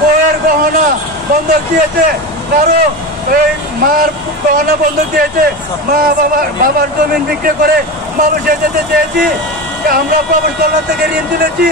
বউয়ের গহনা বন্ধক দিয়েছে, কারো এই মার গহনা বন্ধক দিয়েছে, মা বাবার জমিন বিক্রি করে মানুষের যেতে চেয়েছি। আমরা প্রবেশ কল্যাণ থেকে ঋণ তুলেছি,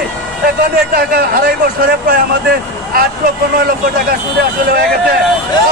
এখানে টাকা 2.5 বছরে প্রায় আমাদের 8 লক্ষ 9 লক্ষ টাকা সুদে আসলে হয়ে গেছে।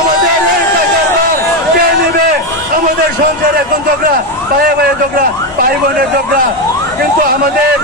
আমাদের এই টাকার ভার কে নেবে? আমাদের সংসার এখন ঝগড়া, ভাইয়ে ভাইয়ে ঝগড়া, ভাই বোনের ঝগড়া। কিন্তু আমাদের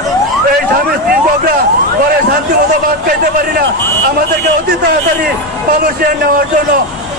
এই স্বামী স্ত্রীর ঝগড়া পরে শান্তি মতো ভাত খাইতে পারি না। আমাদেরকে অতি তাড়াতাড়ি মালয়েশিয়া নেওয়ার জন্য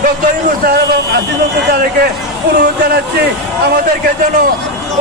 ডক্টর ইউনূস স্যার এবং আসিফুল স্যারকে অনুরোধ জানাচ্ছি, আমাদেরকে যেন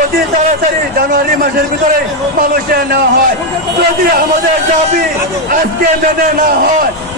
অতি তাড়াতাড়ি জানুয়ারি মাসের ভিতরে মালয়েশিয়া নেওয়া হয়। যদি আমাদের দাবি আজকে মেনে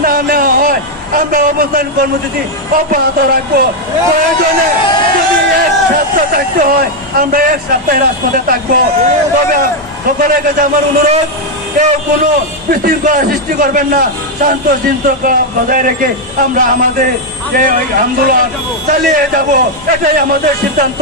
না নেওয়া হয়, আমরা অবস্থান কর্মসূচি অব্যাহত রাখবো। প্রয়োজনে যদি 1 সপ্তাহ থাকতে হয়, আমরা 1 সপ্তাহে রাজপথে থাকবো। তবে সকলের কাছে আমার অনুরোধ, কেউ কোনো বিশৃঙ্খলা সৃষ্টি করবেন না, শান্ত শৃঙ্খলা বজায় রেখে আমরা আমাদের যে ওই আন্দোলন চালিয়ে যাব, এটাই আমাদের সিদ্ধান্ত।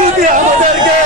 যদি আমাদেরকে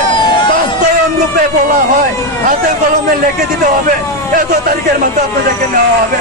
বাস্তবায়ন রূপে বলা হয়, হাতে কলমে লিখে দিতে হবে, এত তারিখের মধ্যে আপনাদেরকে নেওয়া হবে,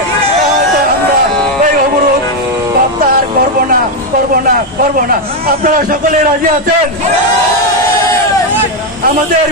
তাহলে আমরা এই অবরোধ প্রত্যাহার করবো না। আপনারা সকলে রাজি আছেন? আমাদের